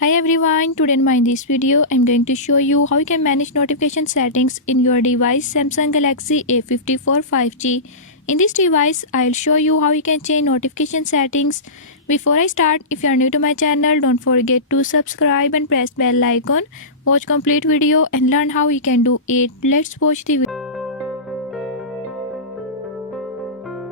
Hi everyone, today in this video I'm going to show you how you can manage notification settings in your device Samsung Galaxy A54 5G. In this device I'll show you how you can change notification settings. Before I start, if you are new to my channel, don't forget to subscribe and press bell icon. Watch complete video and learn how you can do it. Let's watch the video.